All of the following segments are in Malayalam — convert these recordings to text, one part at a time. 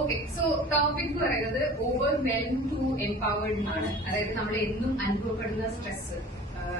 ഓക്കെ, സോ ടോപ്പിക് എന്ന് പറയുന്നത് ഓവർവെൽം ടു എംപവേർഡ് എന്നാണ്. അതായത് നമ്മൾ എന്നും അനുഭവപ്പെടുന്ന സ്ട്രെസ്,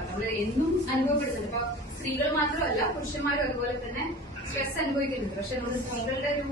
നമ്മൾ എന്നും അനുഭവപ്പെടുന്നുണ്ട്. ഇപ്പൊ സ്ത്രീകൾ മാത്രമല്ല പുരുഷന്മാരും അതുപോലെ തന്നെ സ്ട്രെസ് അനുഭവിക്കുന്നുണ്ട്. പക്ഷെ നമ്മൾ സ്ത്രീകളുടെ ഒരു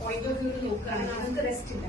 പോയിന്റ് ഓഫ് വ്യൂ നോക്കുകയാണെങ്കിൽ നമുക്ക് റെസ്റ്റ് ഇല്ല.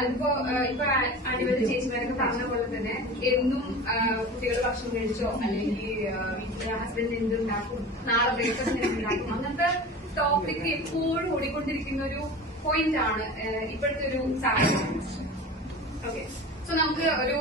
അതിപ്പോ ഇപ്പൊ അടിപൊളി ചേച്ചിമാരൊക്കെ പറഞ്ഞ പോലെ തന്നെ എന്നും കുട്ടികൾ ഭക്ഷണം കഴിച്ചോ അല്ലെങ്കിൽ വീട്ടിലെ ഹസ്ബൻഡ് എന്തുണ്ടാക്കും, നാളെ ബ്രേക്ക്ഫാസ്റ്റ് എന്തുണ്ടാക്കും, അങ്ങനത്തെ ടോപ്പിക് എപ്പോഴും ഓടിക്കൊണ്ടിരിക്കുന്ന ഒരു പോയിന്റ് ആണ് ഇപ്പോഴത്തെ ഒരു സാഹചര്യം. ഓക്കെ, സോ നമുക്ക് ഒരു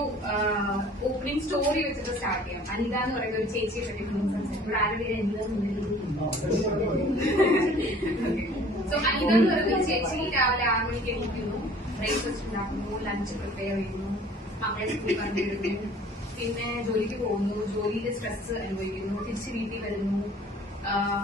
ഓപ്പണിംഗ് സ്റ്റോറി വെച്ചിട്ട് സ്റ്റാർട്ട് ചെയ്യാം. അനിത എന്ന് പറയുന്ന ഒരു ചേച്ചിയെ പറ്റി സംസാരിക്കും. ഇവിടെ ആരുടെ അനിത സോ അനിത എന്ന് പറയുന്ന ഒരു ചേച്ചി രാവിലെ 6 മണിക്ക് എണീക്കുന്നു, ബ്രേക്ക്ഫാസ്റ്റ് ഉണ്ടാക്കുന്നു, ലഞ്ച് പ്രിപ്പയർ ചെയ്യുന്നു, മക്കളെ സ്കൂളിൽ കൊണ്ടുവരുന്നു, പിന്നെ ജോലിക്ക് പോകുന്നു, ജോലിയിൽ സ്ട്രെസ് അനുഭവിക്കുന്നു, തിരിച്ച് വീട്ടിൽ വരുന്നു,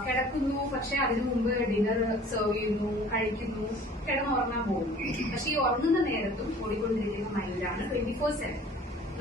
കിടക്കുന്നു. പക്ഷെ അതിനു മുമ്പ് ഡിന്നർ സെർവ് ചെയ്യുന്നു, കഴിക്കുന്നു, കിടന്നുറങ്ങാൻ പോകുന്നു. പക്ഷെ ഈ ഉറങ്ങുന്ന നേരത്തും ഓടിക്കൊണ്ടിരിക്കുന്ന മൈൻഡാണ് 24/7.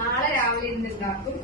നാളെ രാവിലെ എന്തുണ്ടാക്കും,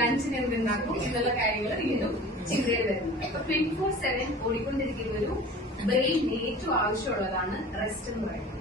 ലഞ്ചിന് എന്തുണ്ടാക്കും എന്നുള്ള കാര്യങ്ങൾ വീണ്ടും ചിന്തയിൽ വരുന്നു. അപ്പൊ 24/7 ഓടിക്കൊണ്ടിരിക്കുന്ന ഒരു ബ്രെയിനിന് ഏറ്റവും ആവശ്യമുള്ളതാണ് റെസ്റ്റ് എന്ന് പറയുന്നത്.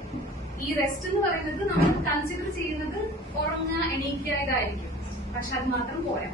ഈ റെസ്റ്റ് എന്ന് പറയുന്നത് നമ്മൾ കൺസിഡർ ചെയ്യുന്നത് ഉറങ്ങുക, എണീക്കുക ഇതായിരിക്കും. പക്ഷെ അത് മാത്രം പോരാ.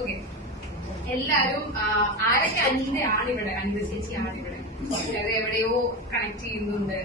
ഓക്കെ, എല്ലാരും ആരൊക്കെ അനിതയാണ് ഇവിടെ, അനിത ചേച്ചിയാണ് ഇവിടെ, അതായത് എവിടെയോ കണക്ട് ചെയ്യുന്നുണ്ട്,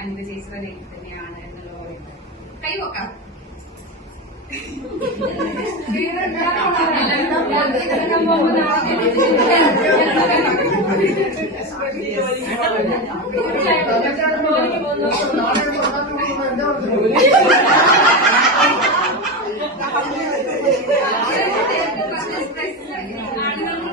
അനിത ചേച്ചിയുടെ ലൈഫ് തന്നെയാണ് എന്നുള്ള പറയുന്നത്. കൈ വെക്കാം.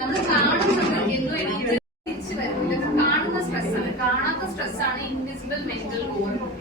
നമ്മൾ കാണുന്നത് എന്തോ എനിക്ക് തിരിച്ചു വരുന്നത് കാണുന്ന സ്ട്രെസ്സാണ്. കാണാത്ത സ്ട്രെസ്സാണ് ഇൻവിസിബിൾ മെന്റൽ ഓവർലോഡ്.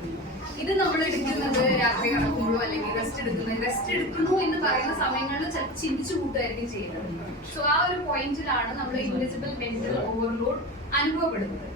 ഇത് നമ്മൾ എടുക്കുന്നത് രാത്രി കിടക്കുമ്പോഴോ അല്ലെങ്കിൽ റെസ്റ്റ് എടുക്കുന്നു എന്ന് പറയുന്ന സമയങ്ങളിൽ ചിലപ്പോൾ ചിന്തിച്ചു കൂട്ടുമായിരിക്കും ചെയ്യുന്നത്. സോ ആ ഒരു പോയിന്റിലാണ് നമ്മൾ ഇൻവിസിബിൾ മെന്റൽ ഓവർലോഡ് അനുഭവപ്പെടുന്നത്.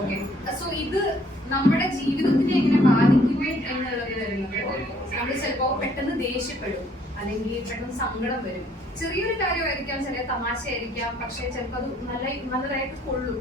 ഓക്കെ, സോ ഇത് നമ്മുടെ ജീവിതത്തിനെ എങ്ങനെ ബാധിക്കും എന്നുള്ളത് വരുന്നത്, നമ്മൾ ചിലപ്പോ പെട്ടെന്ന് ദേഷ്യപ്പെടും, അല്ലെങ്കിൽ പെട്ടെന്ന് സങ്കടം വരും. ചെറിയൊരു കാര്യമായിരിക്കാം, ചില തമാശയായിരിക്കാം, പക്ഷെ ചിലപ്പോൾ അത് നല്ലതായിട്ട് കൊള്ളും,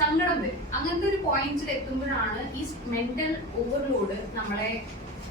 സങ്കടം വരും. അങ്ങനത്തെ ഒരു പോയിന്റിൽ എത്തുമ്പോഴാണ് ഈ മെന്റൽ ഓവർലോഡ് നമ്മളെ,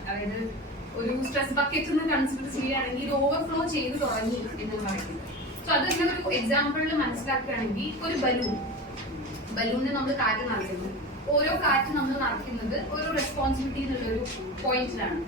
അതായത് ഒരു സ്ട്രെസ് ബക്കറ്റ് എന്ന് കൺസിഡർ ചെയ്യുകയാണെങ്കിൽ ഇത് ഓവർഫ്ലോ ചെയ്ത് തുടങ്ങി എന്ന് പറയുന്നത്. സോ അതൊക്കെ ഒരു എക്സാമ്പിളിൽ മനസ്സിലാക്കുകയാണെങ്കിൽ, ഒരു ബലൂണിന് നമ്മൾ കാറ്റ് നിറയ്ക്കുന്നു. ഓരോ കാറ്റ് നമ്മൾ നിറയ്ക്കുന്നത് ഓരോ റെസ്പോൺസിബിലിറ്റി എന്നുള്ളൊരു പോയിന്റിലാണ്.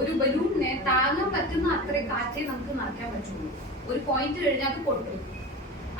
ഒരു ബലൂണിനെ താങ്ങാൻ പറ്റുന്ന അത്രയും കാറ്റേ നമുക്ക് നിറയ്ക്കാൻ പറ്റുള്ളൂ. ഒരു പോയിന്റ് കഴിഞ്ഞാൽ അത് പൊട്ടും.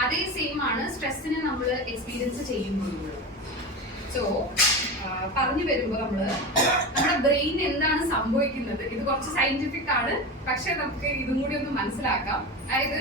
അതേ സെയിം ആണ് സ്ട്രെസ്സിനെ നമ്മൾ എക്സ്പീരിയൻസ് ചെയ്യുമ്പോൾ. സോ പറഞ്ഞു വരുമ്പോൾ നമ്മുടെ ബ്രെയിൻ എന്താണ് സംഭവിക്കുന്നത്, ഇത് കുറച്ച് സയന്റിഫിക് ആണ്, പക്ഷെ നമുക്ക് ഇതും കൂടി ഒന്ന് മനസ്സിലാക്കാം. അതായത്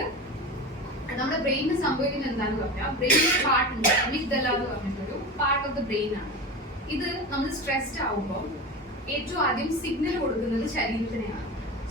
നമ്മുടെ ബ്രെയിനിന് സംഭവിക്കുന്നത് എന്താണെന്ന് പറഞ്ഞാൽ, ബ്രെയിനിന്റെ പാർട്ടുണ്ട്, അമിഗ്ഡല എന്ന് പറഞ്ഞിട്ടൊരു പാർട്ട് ഓഫ് ദ ബ്രെയിൻ ആണ്. ഇത് നമ്മൾ സ്ട്രെസ്ഡ് ആവുമ്പോൾ ഏറ്റവും ആദ്യം സിഗ്നൽ കൊടുക്കുന്നത് ശരീരത്തിനെയാണ്.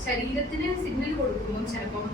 ശരീരത്തിന് സിഗ്നൽ കൊടുക്കുമ്പോൾ ചിലപ്പം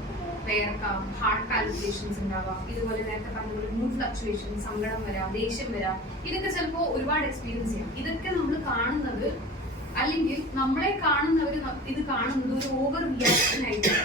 വേർക്കാം, ഹാർട്ട് പാൽപിറ്റേഷൻസ് ഉണ്ടാവാം, ഇതുപോലെ നേരത്തെ പറഞ്ഞ മൂഡ് ഫ്ലക്ച്വേഷൻ, സങ്കടം വരാം, ദേഷ്യം വരാം. ഇതൊക്കെ ചിലപ്പോൾ ഒരുപാട് എക്സ്പീരിയൻസ് ചെയ്യാം. ഇതൊക്കെ നമ്മൾ കാണുന്നത്, അല്ലെങ്കിൽ നമ്മളെ കാണുന്നവർ ഇത് കാണുന്നത് ഒരു ഓവർ റിയാക്ഷൻ ആയിട്ട്,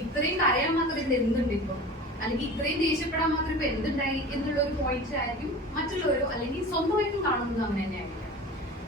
ഇത്രയും കരയാൻ മാത്രം ഇതിൽ എന്തുണ്ട് ഇപ്പം, അല്ലെങ്കിൽ ഇത്രയും ദേഷ്യപ്പെടാൻ മാത്രം ഇപ്പൊ എന്തുണ്ടായി എന്നുള്ള ഒരു പോയിന്റ് ആയിരിക്കും മറ്റുള്ളവരോ അല്ലെങ്കിൽ സ്വന്തമായിട്ടും കാണുന്നത് അങ്ങനെ തന്നെ ആയിരിക്കും.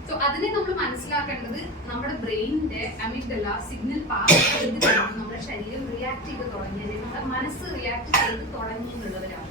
സോ അതിനെ നമ്മൾ മനസ്സിലാക്കേണ്ടത്, നമ്മുടെ ബ്രെയിനിന്റെ അമിഗ്ഡല സിഗ്നൽ പാസ് ചെയ്ത് നമ്മുടെ ശരീരം റിയാക്ട് ചെയ്ത് തുടങ്ങി, അല്ലെങ്കിൽ നമ്മുടെ മനസ്സ് റിയാക്ട് ചെയ്ത് തുടങ്ങി എന്നുള്ളവരാണ്.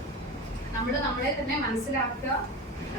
നമ്മളെ തന്നെ മനസ്സിലാക്കുക,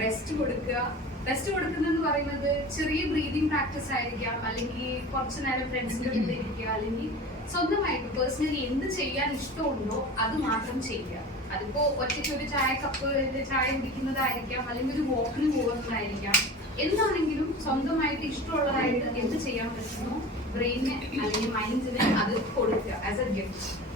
റെസ്റ്റ് കൊടുക്കുക. റെസ്റ്റ് കൊടുക്കുന്നതെന്ന് പറയുന്നത് ചെറിയ ബ്രീതിങ് പ്രാക്ടീസ് ആയിരിക്കാം, അല്ലെങ്കിൽ കുറച്ചു നേരം ഫ്രണ്ട്സിന്റെ കൂടെ ഇരിക്കുക, അല്ലെങ്കിൽ സ്വന്തമായിട്ട് പേഴ്സണലി എന്ത് ചെയ്യാൻ ഇഷ്ടമുണ്ടോ അത് മാത്രം ചെയ്യുക. അതിപ്പോ ഒറ്റയ്ക്ക് ഒരു ചായ കുടിക്കുന്നതായിരിക്കാം, അല്ലെങ്കിൽ ഒരു വാക്കിന് പോകുന്നതായിരിക്കാം. എന്താണെങ്കിലും സ്വന്തമായിട്ട് ഇഷ്ടമുള്ളതായിട്ട് എന്ത് ചെയ്യാൻ പറ്റുമോ ബ്രെയിനിന് അല്ലെങ്കിൽ മൈൻഡിന് അത് കൊടുക്കുക ആസ് എ ഗിഫ്റ്റ്.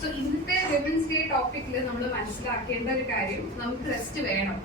സോ ഇന്നത്തെ വിമൻസ് ഡേ ടോപ്പിക്കിൽ നമ്മൾ മനസ്സിലാക്കേണ്ട ഒരു കാര്യം, നമുക്ക് റെസ്റ്റ് വേണം.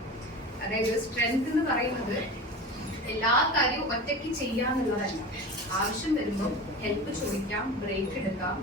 അതായത് സ്ട്രെങ്ത് എന്ന് പറയുന്നത് എല്ലാ കാര്യവും ഒറ്റയ്ക്ക് ചെയ്യാന്നുള്ളതല്ല. ആവശ്യം വരുമ്പോൾ ഹെൽപ്പ് ചോദിക്കാം, ബ്രേക്ക് എടുക്കാം,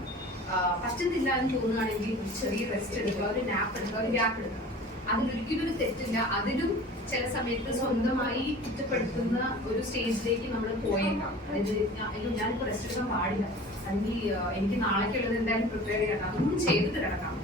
പറ്റുന്നില്ല എന്ന് തോന്നുകയാണെങ്കിൽ ചെറിയ റെസ്റ്റ് എടുക്കുക, ഒരു നാപ്പ് എടുക്കുക, ഒരു ഗ്യാപ്പ് എടുക്കുക. അതിലൊരിക്കലും ഒരു തെറ്റില്ല. അതിലും ചില സമയത്ത് സ്വന്തമായി കുറ്റപ്പെടുത്തുന്ന ഒരു സ്റ്റേജിലേക്ക് നമ്മൾ പോയേക്കാം. അതായത് ഞാനിപ്പോ റെസ്റ്റ് എടുക്കാൻ പാടില്ല, അല്ലെങ്കിൽ എനിക്ക് നാളേക്കുള്ളത് എന്തായാലും പ്രിപ്പയർ ചെയ്യണം, അതൊന്നും ചെയ്തിട്ട് കിടക്കാം.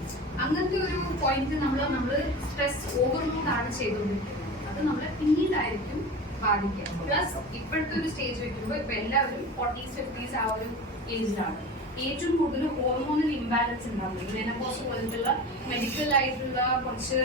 അങ്ങനത്തെ ഒരു പോയിന്റ് നമ്മൾ സ്ട്രെസ് ഓവർലോഡ് ആണ് ചെയ്തുകൊണ്ടിരിക്കുന്നത്. അത് നമ്മളെ പിന്നീടായിരിക്കും ബാധിക്കുക. പ്ലസ് ഇപ്പോഴത്തെ ഒരു സ്റ്റേജ് വെക്കുമ്പോൾ ഇപ്പൊ എല്ലാവരും 40s 50s ആ ഒരു ഏജിലാണ് ഏറ്റവും കൂടുതൽ ഹോർമോണൽ ഇംബാലൻസ് ഉണ്ടാകുന്നത്. മെനോപോസ് പോലത്തുള്ള മെഡിക്കൽ ആയിട്ടുള്ള കുറച്ച്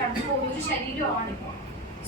കണ്ടു പോകുന്ന ഒരു ശരീരമാണ് ഇപ്പോൾ.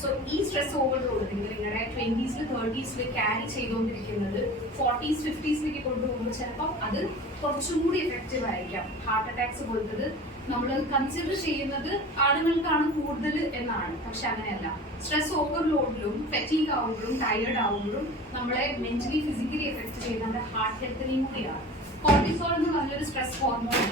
സോ ഈ സ്ട്രെസ് ഓവർലോഡ് നിങ്ങളുടെ 20s 30s ക്യാരി ചെയ്തുകൊണ്ടിരിക്കുന്നത് 40s 50s കൊണ്ടുപോകുമ്പോൾ ചിലപ്പോൾ അത് കുറച്ചും കൂടി എഫക്റ്റീവ് ആയിരിക്കാം. ഹാർട്ട് അറ്റാക്സ് പോലത്തത് നമ്മൾ കൺസിഡർ ചെയ്യുന്നത് ആളുകൾക്കാണ് കൂടുതൽ എന്നാണ്, പക്ഷെ അങ്ങനെയല്ല. സ്ട്രെസ് ഓവർലോഡിലും ഫെറ്റീഗ് ആവുമ്പോഴും ടയേർഡ് ആവുമ്പോഴും നമ്മളെ മെന്റലി ഫിസിക്കലി എഫക്ട് ചെയ്യുന്ന നമ്മുടെ ഹാർട്ട് ഹെൽത്തിനെയും കൂടിയാണ്. കോർട്ടിസോൾ എന്ന് പറഞ്ഞൊരു സ്ട്രെസ് ഹോർമോൺ,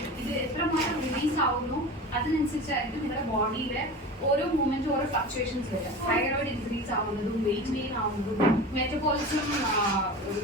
ഇത് എത്രമാത്രം റിലീസ് ആവുന്നു അതിനനുസരിച്ചായിരിക്കും നിങ്ങളുടെ ബോഡിയിലെ ഓരോ മൂവ്മെന്റും ഓരോ ഫ്ലക്ച്വേഷൻസ് വരാം. തൈറോയിഡ് ഇൻക്രീസ് ആവുന്നതും വെയിറ്റ് ഗെയിൻ ആവുന്നതും മെറ്റബോളിസം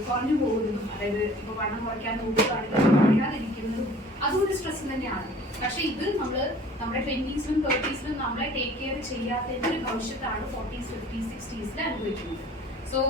കുറഞ്ഞു പോകുന്നതും, അതായത് ഇപ്പൊ വണ്ണം കുറയ്ക്കാൻ നോക്കുകയാണെങ്കിൽ കുറയാതിരിക്കുന്നതും അതും ഒരു സ്ട്രെസ് തന്നെയാണ്. പക്ഷെ ഇത് നമ്മുടെ 20s 30s നമ്മളെ ടേക്ക് കെയർ ചെയ്യാത്തതിന്റെ ഒരു ഭവിഷ്യത്താണ് 40s 50s 60s അനുഭവിക്കുന്നത്. So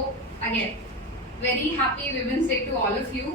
again very happy women's day to all of you.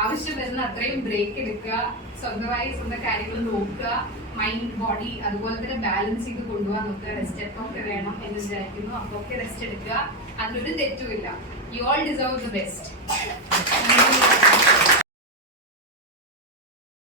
ആവശ്യം വരുന്ന അത്രയും ബ്രേക്ക് എടുക്കുക, സ്വന്തമായി സ്വന്തം കാര്യങ്ങൾ നോക്കുക, മൈൻഡ് ബോഡി അതുപോലെ തന്നെ ബാലൻസ് ചെയ്ത് കൊണ്ടുപോകാൻ നോക്കുക. റെസ്റ്റ് എപ്പൊക്കെ വേണം എന്ന് വിചാരിക്കുന്നു, അപ്പൊക്കെ റെസ്റ്റ് എടുക്കുക. അതിലൊരു തെറ്റുമില്ല. You all deserve the best.